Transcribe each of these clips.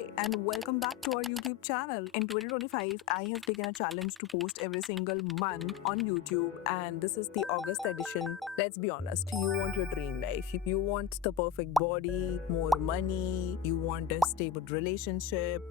Hi, and welcome back to our YouTube channel. In 2025, I have taken a challenge to post every single month on YouTube, and this is the August edition. Let's be honest, you want your dream life. You want the perfect body, more money, you want a stable relationship,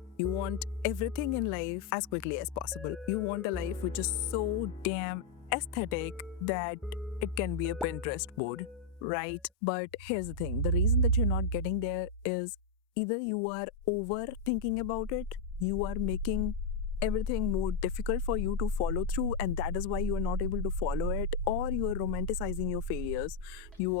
you want everything in life as quickly as possible. You want a life which is so damn aesthetic that it can be a Pinterest board, right? But here's the thing, the reason that you're not getting there is either you are overthinking about it, you are making everything more difficult for you to follow through, and that is why you are not able to follow it, or you are romanticizing your failures. You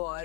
are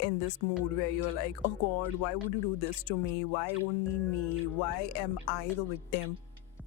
in this mood where you're like, oh God, why would you do this to me? Why only me? Why am I the victim?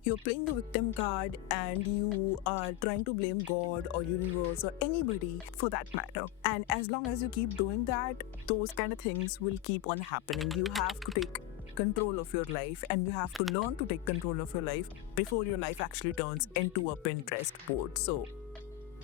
You're playing the victim card and you are trying to blame God or universe or anybody for that matter. And as long as you keep doing that, those kind of things will keep on happening. You have to take control of your life and you have to learn to take control of your life before your life actually turns into a Pinterest board. So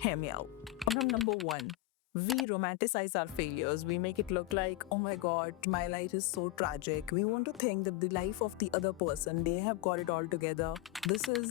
hear me out. Problem number one, we romanticize our failures. We make it look like, oh my God, my life is so tragic. We want to think that the life of the other person, they have got it all together. This is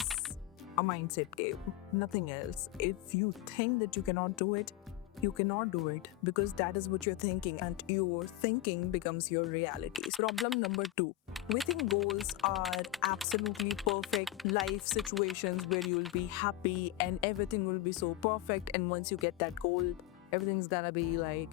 a mindset game, nothing else. If you think that you cannot do it, you cannot do it because that is what you're thinking, and your thinking becomes your reality. Problem number two, we think goals are absolutely perfect life situations where you'll be happy and everything will be so perfect. And once you get that goal, everything's gonna be like,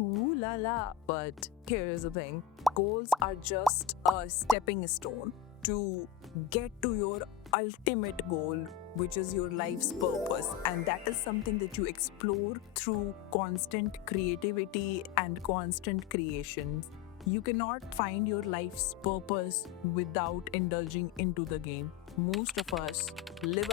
ooh la la. But here's the thing, goals are just a stepping stone to get to your ultimate goal, which is your life's purpose. And that is something that you explore through constant creativity and constant creation. You cannot find your life's purpose without indulging into the game. Most of us live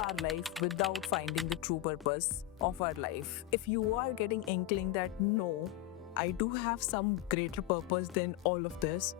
our life without finding the true purpose of our life. If you are getting inkling that no, I do have some greater purpose than all of this,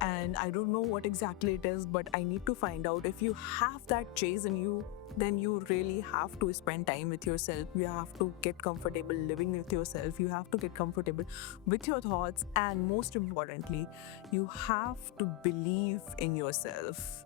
and I don't know what exactly it is, but I need to find out. If you have that chase in you, then you really have to spend time with yourself. You have to get comfortable living with yourself. You have to get comfortable with your thoughts. And most importantly, you have to believe in yourself.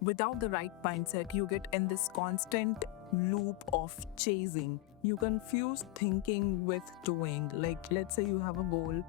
Without the right mindset, you get in this constant loop of chasing. You confuse thinking with doing. Like, let's say you have a goal,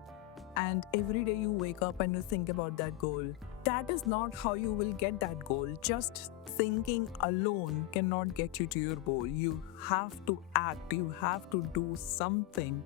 and every day you wake up and you think about that goal. That is not how you will get that goal. Just thinking alone cannot get you to your goal. You have to act, you have to do something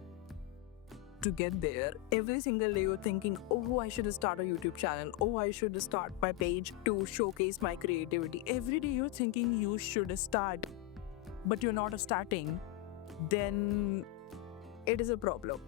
to get there. Every single day you're thinking, oh, I should start a YouTube channel. Oh, I should start my page to showcase my creativity. Every day you're thinking you should start, but you're not starting. Then it is a problem.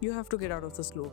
You have to get out of this loop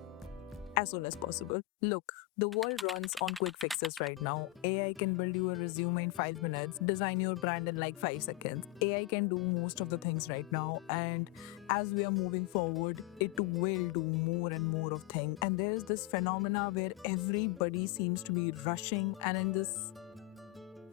as soon as possible. Look, the world runs on quick fixes right now. AI can build you a resume in 5 minutes, design your brand in like 5 seconds. AI can do most of the things right now, and as we are moving forward, it will do more and more of things. And there's this phenomena where everybody seems to be rushing, and in this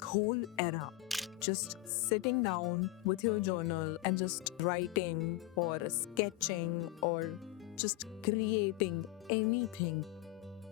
whole era, just sitting down with your journal and just writing or sketching or just creating anything,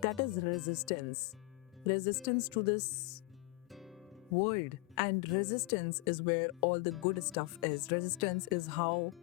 that is resistance. Resistance to this world. And resistance is where all the good stuff is. Resistance is how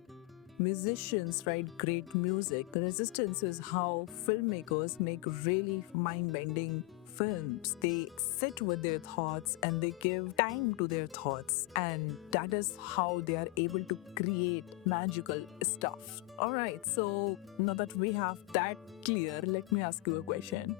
musicians write great music. Resistance is how filmmakers make really mind bending films. They sit with their thoughts and they give time to their thoughts, and that is how they are able to create magical stuff. Alright, so now that we have that clear, let me ask you a question.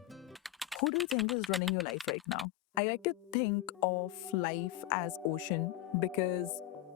Who do you think is running your life right now? I like to think of life as ocean because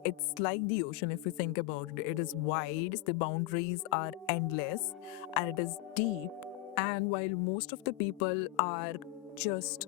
it's like the ocean if you think about it. It is wide, the boundaries are endless, and it is deep. And while most of the people are just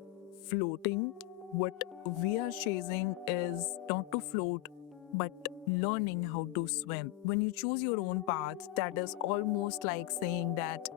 floating, what we are chasing is not to float, but learning how to swim. When you choose your own path, that is almost like saying that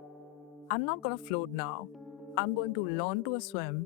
I'm not gonna float now. I'm going to learn to swim,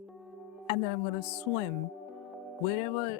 and then I'm gonna swim wherever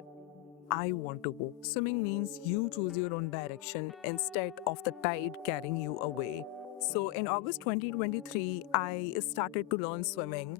I want to go. Swimming means you choose your own direction instead of the tide carrying you away. So in August 2023, I started to learn swimming.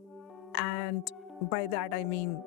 And by that, I mean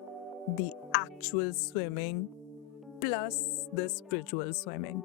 the actual swimming plus the spiritual swimming.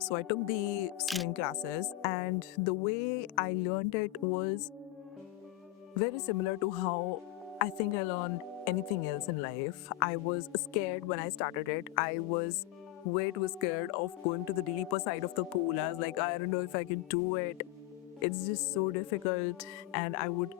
So I took the swimming classes, and the way I learned it was very similar to how I think I learned anything else in life. I was scared when I started it. I was way too scared of going to the deeper side of the pool. I was like, I don't know if I can do it. It's just so difficult. And I would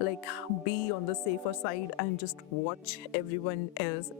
like be on the safer side and just watch everyone else.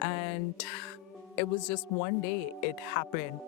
And it was just one day it happened.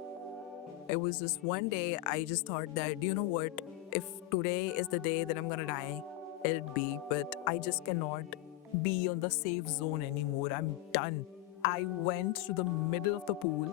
It was just one day I just thought that, you know what, if today is the day that I'm gonna die, let it be. But I just cannot be on the safe zone anymore. I'm done. I went to the middle of the pool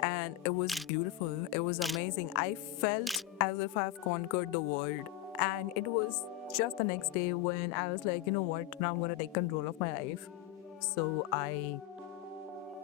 and it was beautiful. It was amazing. I felt as if I've conquered the world. And it was just the next day when I was like, you know what, now I'm gonna take control of my life. So I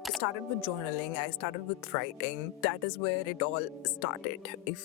started with journaling, I started with writing. That is where it all started. If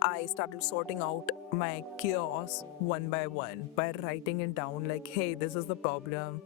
I started sorting out my chaos one by one by writing it down, like, hey, this is the problem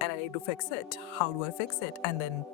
and I need to fix it. How do I fix it? And then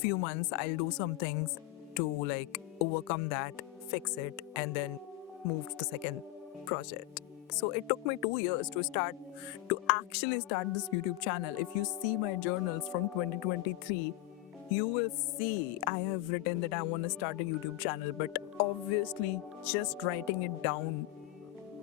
few months I'll do some things to like overcome that, fix it, and then move to the second project. So it took me 2 years to actually start this YouTube channel. If you see my journals from 2023, you will see I have written that I want to start a YouTube channel, but obviously just writing it down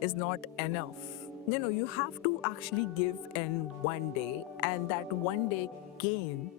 is not enough. You know, you have to actually give in one day, and that one day came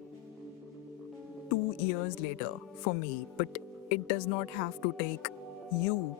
2 years later for me. But it does not have to take you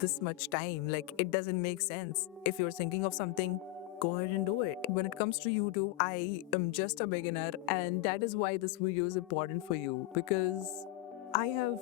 this much time. Like, it doesn't make sense. If you're thinking of something, go ahead and do it. When it comes to YouTube, I am just a beginner, and that is why this video is important for you, because I have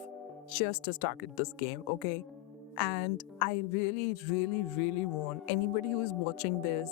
just started this game, okay? And I really, really, really want anybody who is watching this,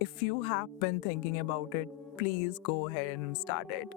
if you have been thinking about it, please go ahead and start it.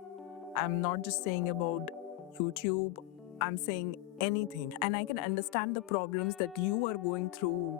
I'm not just saying about YouTube, I'm saying anything. And I can understand the problems that you are going through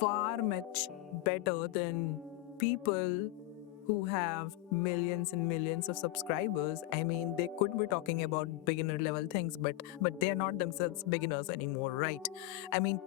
far much better than people who have millions and millions of subscribers. I mean, they could be talking about beginner level things, but they're not themselves beginners anymore, right? I mean,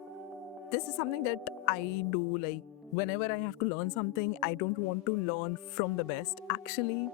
this is something that I do. Like, whenever I have to learn something, I don't want to learn from the best. Actually,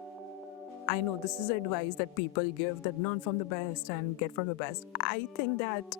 I know this is advice that people give, that learn from the best and get from the best. I think that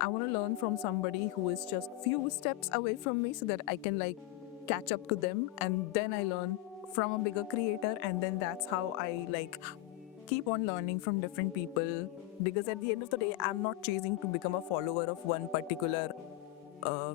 I want to learn from somebody who is just few steps away from me so that I can like catch up to them, and then I learn from a bigger creator, and then that's how I like keep on learning from different people. Because at the end of the day, I'm not chasing to become a follower of one particular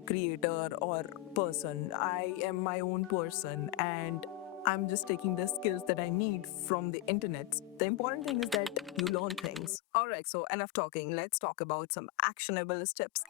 creator or person. I am my own person, and I'm just taking the skills that I need from the internet. The important thing is that you learn things. All right, so enough talking. Let's talk about some actionable steps.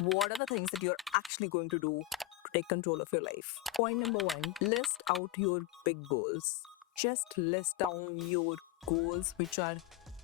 What are the things that you're actually going to do to take control of your life? Point number one, list out your big goals. Just list down your goals, which are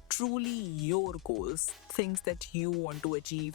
truly your goals, things that you want to achieve,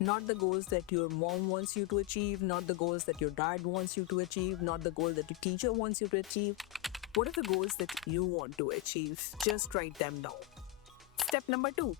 not the goals that your mom wants you to achieve, not the goals that your dad wants you to achieve, not the goal that your teacher wants you to achieve. What are the goals that you want to achieve? Just write them down. Step number two,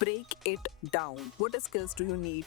break it down. What skills do you need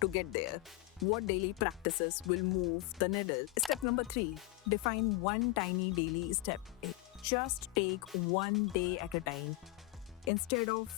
to get there? What daily practices will move the needle? Step number three, define one tiny daily step. Just take one day at a time. Instead of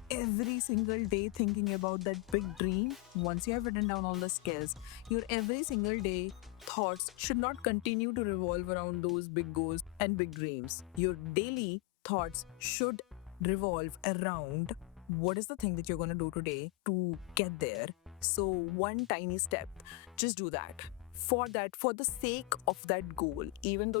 every single day thinking about that big dream, once you have written down all the skills, your every single day thoughts should not continue to revolve around those big goals and big dreams. Your daily thoughts should revolve around what is the thing that you're going to do today to get there. So, one tiny step, just do that. For the sake of that goal, even though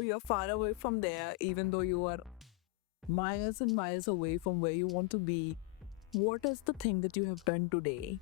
you're far away from there, even though you are miles and miles away from where you want to be, what is the thing that you have done today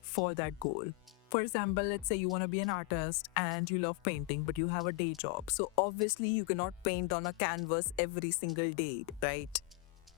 for that goal? For example, let's say you want to be an artist and you love painting, but you have a day job. So obviously, you cannot paint on a canvas every single day, right?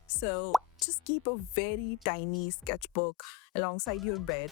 So just keep a very tiny sketchbook alongside your bed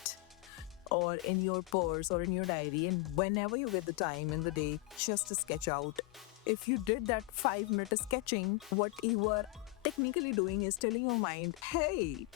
or in your purse or in your diary, and whenever you get the time in the day, just to sketch out. If you did that 5 minute sketching, what you are technically doing is telling your mind, hey,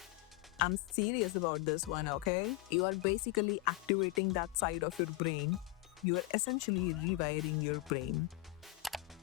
I'm serious about this one, okay? You are basically activating that side of your brain. You are essentially rewiring your brain.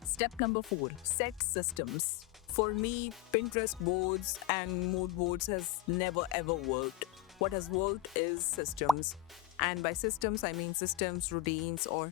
Step number 4, set systems. For me, Pinterest boards and mood boards has never ever worked. What has worked is systems. And by systems, I mean systems, routines, or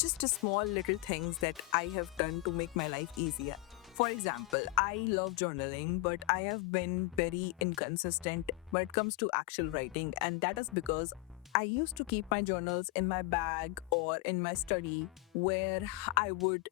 just a small little things that I have done to make my life easier. For example, I love journaling, but I have been very inconsistent when it comes to actual writing, and that is because I used to keep my journals in my bag or in my study where I would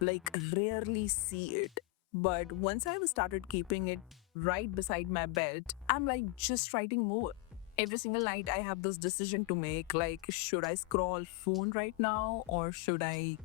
rarely see it. But once I started keeping it right beside my bed, I'm like just writing more. Every single night I have this decision to make, like, should I scroll phone right now or should I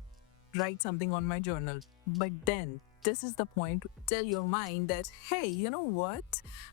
write something on my journal? But then this is the point to tell your mind that, hey, you know what?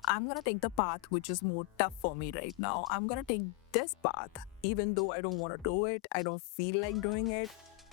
I'm gonna take the path which is more tough for me right now. I'm gonna take this path, even though I don't wanna do it, I don't feel like doing it,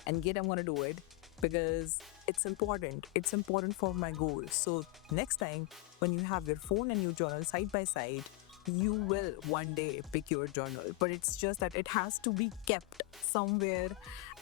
and yet I'm gonna do it because it's important. It's important for my goals. So next time when you have your phone and your journal side by side, you will one day pick your journal, but it's just that it has to be kept somewhere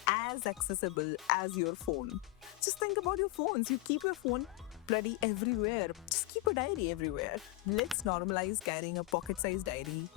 as accessible as your phone. Just think about your phones. You keep your phone bloody everywhere. Just keep a diary everywhere. Let's normalize carrying a pocket sized diary.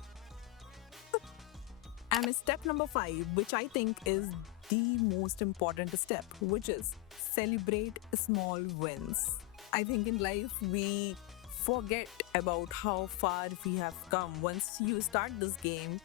And step number 5, which I think is the most important step, which is celebrate small wins. I think in life we forget about how far we have come. Once you start this game,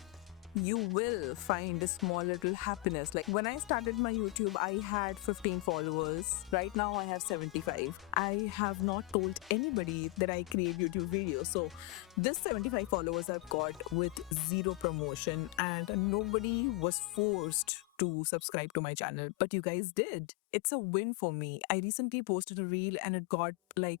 you will find a small little happiness. Like when I started my YouTube, I had 15 followers. Right now, I have 75. I have not told anybody that I create YouTube videos. So, this 75 followers I've got with zero promotion, and nobody was forced to subscribe to my channel, but you guys did. It's a win for me. I recently posted a reel and it got like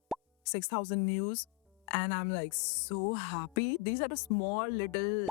6,000 views, and I'm like so happy. These are the small little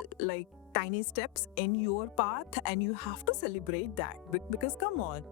tiny steps in your path, and you have to celebrate that because come on.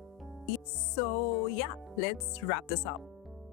So yeah, let's wrap this up.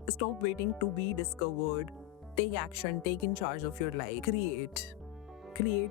Stop waiting to be discovered. Take action, take in charge of your life. Create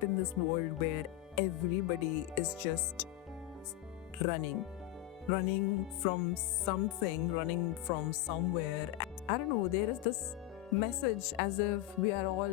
in this world where everybody is just running from something, running from somewhere. I don't know, there is this message as if we are all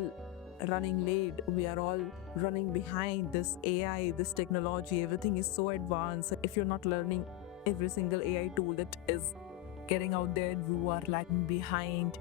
running late, we are all running behind this AI, this technology, everything is so advanced. If you're not learning every single AI tool that is getting out there, you are lagging behind.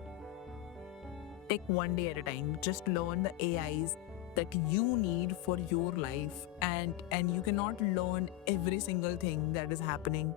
Take one day at a time. Just learn the AIs that you need for your life, and you cannot learn every single thing that is happening.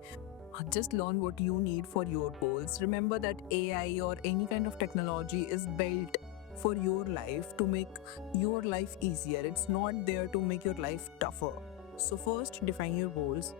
Just learn what you need for your goals. Remember that AI or any kind of technology is built for your life to make your life easier. It's not there to make your life tougher. So first, define your goals.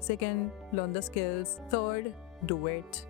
Second, learn the skills. Third, do it.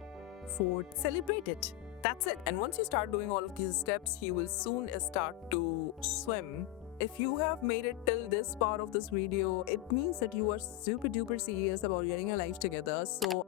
Fourth, celebrate it. That's it. And once you start doing all of these steps, you will soon start to swim. If you have made it till this part of this video, it means that you are super duper serious about getting your life together. So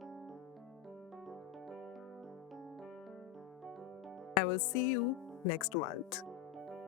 I will see you next month.